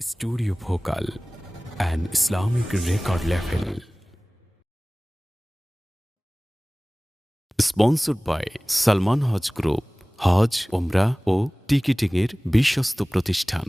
Studio Vocal, an Islamic record label. Sponsored by Salman Haj Group, হজ, ওমরা ও টিকিটিংয়ের বিশ্বস্ত প্রতিষ্ঠান।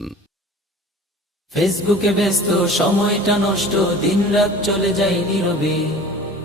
ফেসবুকে ব্যস্ত সময়টা নষ্ট, দিনরাত চলে যায় নীরবে।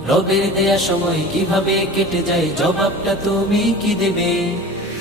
রবের দেয়া সময় কিভাবে কেটে যায়, জবাবটা তুমি কি দেবে?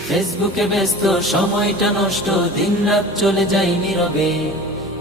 ফেসবুকে ব্যস্ত সময়টা নষ্ট, দিনরাত চলে যায় নীরবে।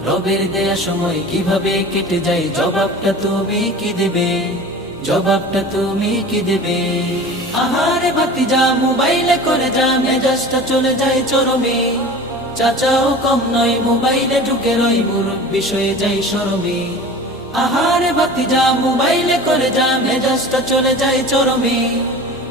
রবের দেয়া সময় কিভাবে কেটে যায়, জবাবটা তুমি কি দেবে? জবাবটা তুমি কি দেবে? আহারে ভাতিজা, মোবাইলে করে যা, মেজাজটা চলে যায় চরমে। চাচাও কম নয়, মোবাইলে ঢুকে রয়, মুরব্বি হয়ে যাই শরমে। আহারে ভাতিজা, মোবাইলে করে যা, মেজাজটা চলে যায় চরমে।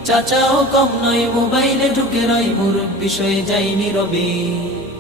চাচাও কম নয়, মোবাইলে ঢুকে রয়, মুরব্বি হয়ে যাই নীরবে।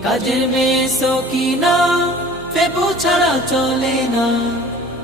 কাজের মেয়ে সকিনা ফেবু ছাড়া চলে না,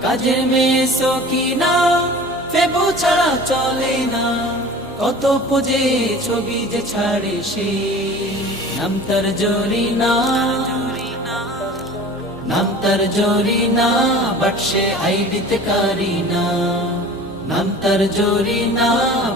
কাজের মেয়ে সকিনা ফেবু ছাড়া চলে না। কত পোজে ছবি যে ছাড়ে সে, নাম তার জরিনা, নাম তার জরিনা, বাট সে আইডিতে কারিনা। নাম তার জরিনা,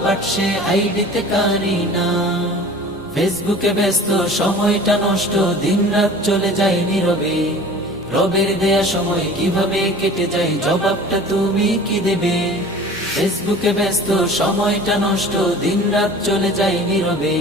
বাট সে আইডিতে কারিনা। ফেসবুকে ব্যস্ত সময়টা নষ্ট, দিনরাত চলে যায় নীরবে। রবের দেয়া সময় কিভাবে কেটে যায়, জবাবটা তুমি কি দেবে? ফেসবুকে ব্যস্ত সময়টা নষ্ট, দিনরাত চলে যায় নীরবে।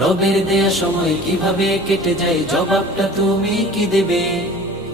রবের দেয়া সময় কিভাবে কেটে যায়, জবাবটা তুমি কি দেবে?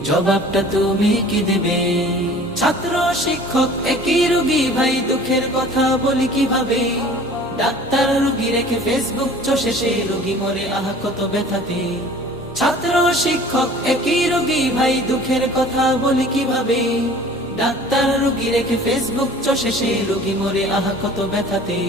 জবাবটা তুমি কি দেবে? ছাত্র শিক্ষক একই রোগী ভাই, দুঃখের কথা বলি কিভাবে? ডাক্তার রোগী রেখে ফেসবুক চষে সে, রোগী মরে আহা কত ব্যথাতে। ছাত্র শিক্ষক একই রোগী ভাই, দুঃখের কথা বলি কিভাবে? ডাক্তার রোগী রেখে ফেসবুক চষে সে, রোগী মরে আহা কত ব্যথাতে।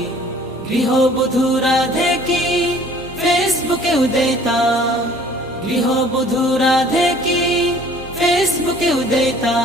গৃহবধূরা দেখি ফেসবুকেও দেতা, গৃহবধূরা দেখি ফেসবুকেও দেতা,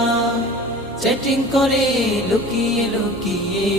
চ্যাটিং করে লুকিয়ে লুকিয়ে।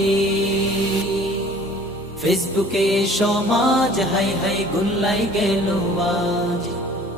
ফেসবুকে সমাজ হাই হাই গুল্লাই গেল আজ,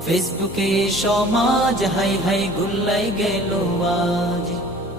ফেসবুকে সমাজ হাই হাই গুল্লাই গেল আজ।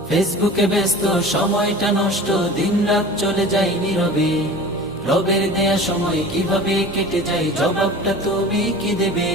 ফেসবুকে ব্যস্ত সময়টা নষ্ট, দিনরাত চলে যায় নীরবে। রবের দেয়া সময় কিভাবে কেটে যায়, জবাবটা তুমি কি দেবে?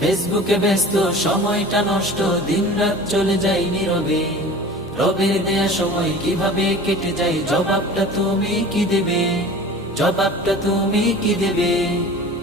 ফেসবুকে ব্যস্ত সময়টা নষ্ট, দিনরাত চলে যায় নীরবে। রবের দেয়া সময় কিভাবে কেটে যায়, জবাবটা তুমি কি দেবে? জবাবটা তুমি কি দেবে?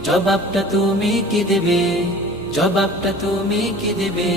জবাবটা তুমি কি দেবে? জবাবটা তুমি কি দেবে?